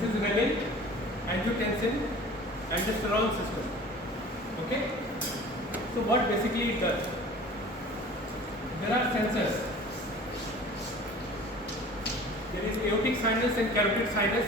This is renin, angiotensin, aldosterone system. Okay. So what basically it does? There are sensors. There is aortic sinus and carotid sinus,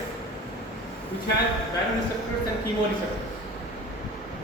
which have baroreceptors and chemoreceptors.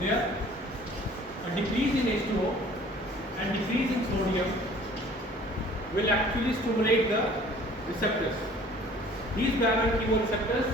There, a decrease in H2O and decrease in sodium will actually stimulate the receptors. These baro and chemoreceptors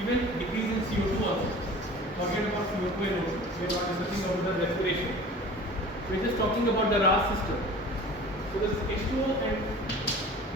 even decrease in CO2 also. Forget about CO2 and O2. We are not discussing about the respiration. We are just talking about the RAAS system. So this H2O and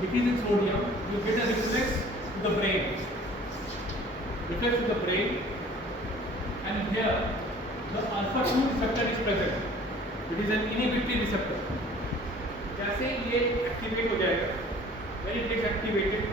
decrease in sodium, you get a reflex to the brain. Reflex to the brain, and here the alpha 2 receptor is present. It is an inhibitory receptor. जैसे ये activate हो जाएगा, when it gets activated,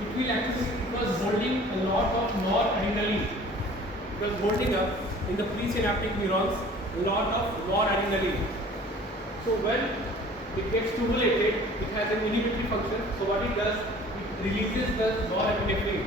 it will actually, it was holding a lot of noradrenaline. It was holding up in the presynaptic neurons a lot of noradrenaline. So when it gets stimulated, it has an inhibitory function. So what it does, it releases the norepinephrine.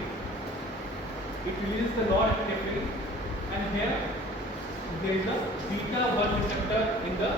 It releases the norepinephrine, and here there is a beta 1 receptor in the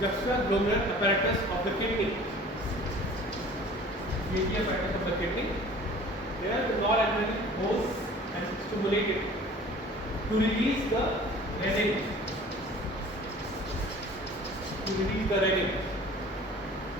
juxtaglomerular apparatus of the kidney. Beta apparatus of the kidney. There the noradrenaline goes and stimulated to release the renin. To release the renin.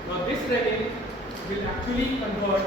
Now this renin will actually convert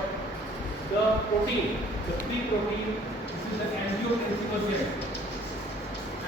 the protein, the free protein. This is the angiotensinogen.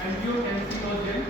Angiotensinogen,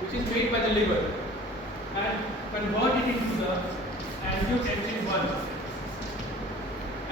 which is made by the liver, and convert it into the angiotensin 1.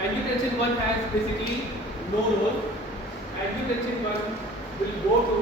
Angiotensin 1 has basically no role. Angiotensin 1 will go to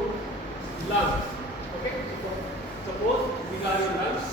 lungs. Okay? Suppose these are your lungs,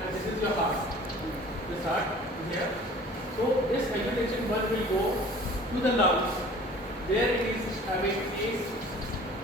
and this is your heart. This heart is here. So this angiotensin 1 will go to the lungs. There it is having a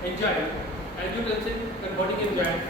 enzyme, angiotensin converting enzyme,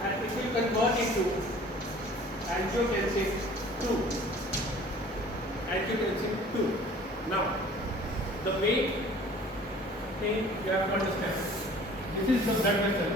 and it will convert into angiotensin 2. Angiotensin 2. Now, the main thing you have to understand, this is the blood vessel.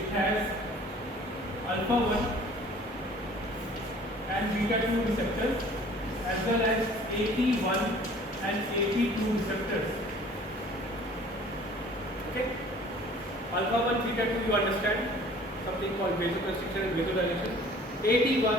It has alpha 1 and beta 2 receptors, as well as AP1 and AP2 receptors. Okay? Alpha 1, beta 2, you understand, something called vasoconstriction and vasodilation. AT1,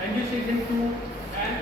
angiotensin 2 and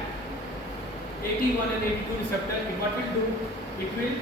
AT1 and AT2 receptor, what it will do, it will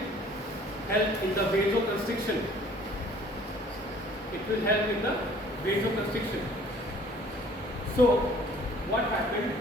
help in the vasoconstriction. It will help in the vasoconstriction. So, what happened?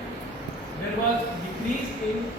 There was decrease in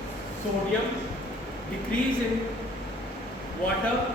sodium, decrease in water,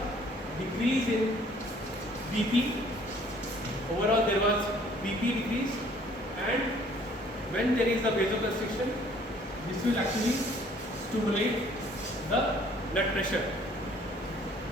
decrease in BP. Overall, there was BP decrease, and when there is a vasoconstriction, this will actually stimulate the blood pressure.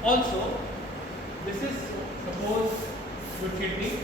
Also, this is, suppose, your kidney.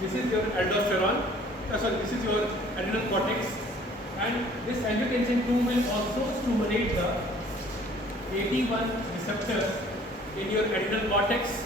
This is your aldosterone. This is your adrenal cortex, and this angiotensin 2 will also stimulate the AT1 receptor in your adrenal cortex,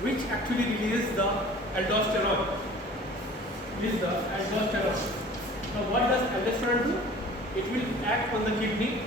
which actually releases the aldosterone. Now, what does aldosterone do? It will act on the kidney.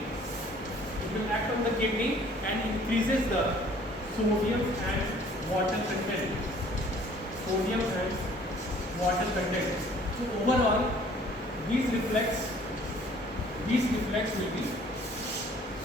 It will act on the kidney and increases the sodium and water content. Sodium and water content. So overall, these reflex will be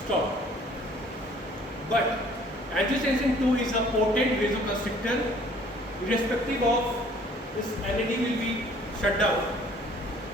stopped. But angiotensin 2 is a potent vasoconstrictor. Irrespective of this, NAD will be shut down.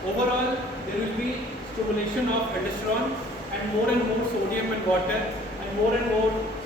Overall, there will be stimulation of aldosterone, and more sodium and water, and more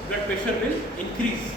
blood pressure will increase.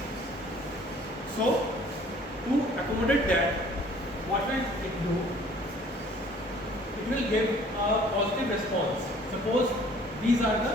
So, to accommodate that, what will it do? It will give a positive response. Suppose these were the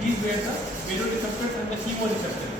vasoreceptors and the chemoreceptors,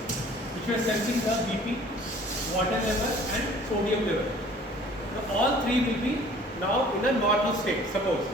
which were sensing the BP, water level and sodium level. Now all three will be now in a normal state. Suppose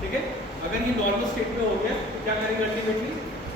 ठीक है, अगर ये normal state में हो गया तो क्या करेंगे ultimately,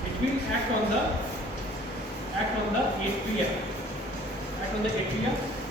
it will act on the atria,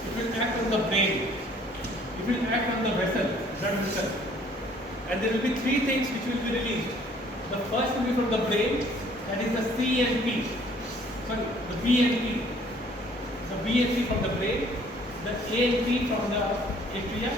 it will act on the brain, it will act on the vessel, blood vessel, and there will be three things which will be released. The first will be from the brain, that is the CNP, sorry, the BNP, the BNP from the brain, the ANP from the atria,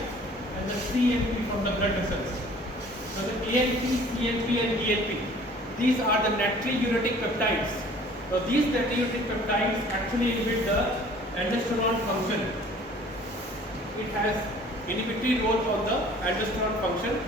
and the CNP from the blood vessels. So the ANP, CNP and BNP, these are the natriuretic peptides. Now these natriuretic peptides actually inhibit the aldosterone function. It has inhibitory role on the aldosterone function.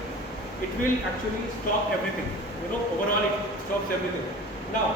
It will actually stop everything. Overall it stops everything. Now,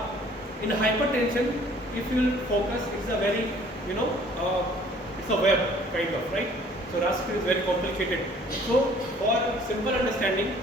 in hypertension, if you will focus, it's a very, it's a web kind of, right? So RAAS is very complicated. So for simple understanding,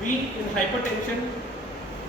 we in hypertension,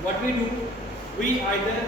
what we do, we either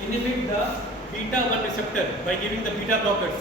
inhibit the beta-1 receptor by giving the beta blockers.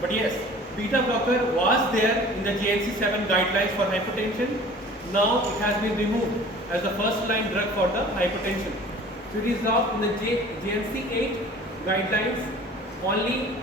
But yes, beta blocker was there in the JNC7 guidelines for hypertension. Now it has been removed as the first line drug for the hypertension. So it is now in the JNC8 guidelines only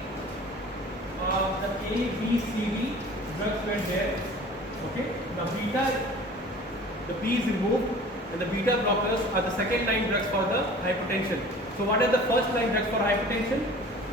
the A, B, C, D drugs were there. Okay, the B is removed and the beta blockers are the second line drugs for the hypertension. So what are the first line drugs for hypertension?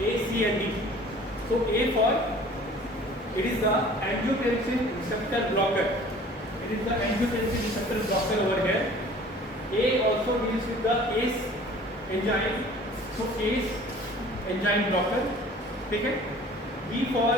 A, C and D. So A for, it is the angiotensin receptor blocker. It is the angiotensin receptor blocker over here. A also deals with the ACE enzyme. So ACE enzyme blocker. Okay. B for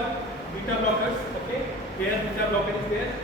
beta blockers. Okay. Here beta blocker is there.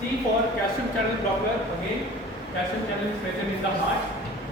C for calcium channel blocker. Again, calcium channel is present in the heart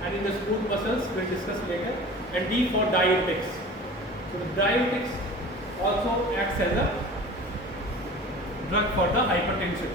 and in the smooth muscles, we'll discuss later. And D for diuretics. So the diuretics also acts as a drug for the hypertension.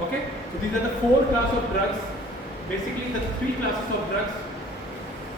Okay, so these are the four classes of drugs. Basically the three classes of drugs,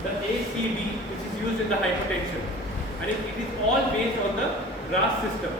the A, C, D, which is used in the hypertension, and it is all based on the RAAS system.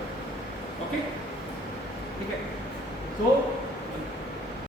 Okay, so